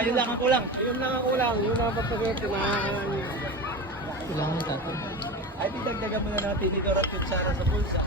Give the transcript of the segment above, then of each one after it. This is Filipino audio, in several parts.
Yun lang ang kulang. Yun lang ang kulang. Yung mga pagpagwerte na... Kailangan natin. Ay, didagdagan muna natin dito at kutsara sa bulsa.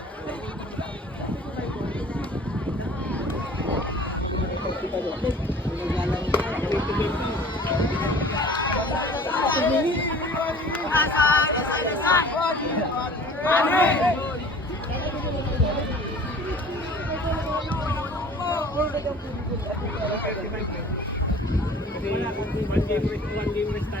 One game rest time.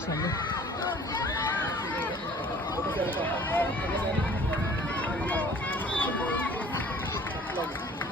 Sana.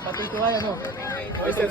Pati ito ay ano? Kasi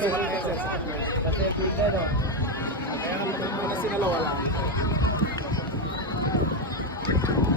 bigla no? Kaya naman sinalawa lang.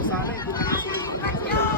Sana hindi na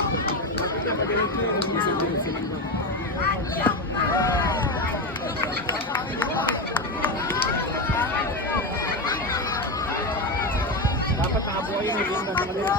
dapat nakabuhay yung hindi na kanila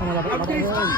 Ang dapat matagal.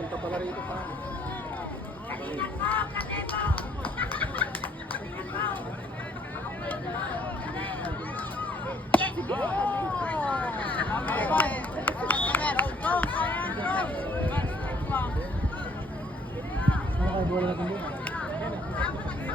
punta pala rito pa. Ano kayo bola natin doon?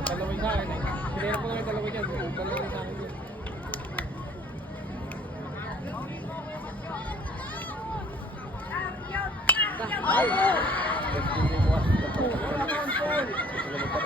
Dalawin sa akin eh. Pinera ko lang yung dalawa dyan. Dalawin sa akin dyan.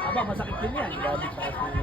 Aba, masakit din yan. Grabe sa ating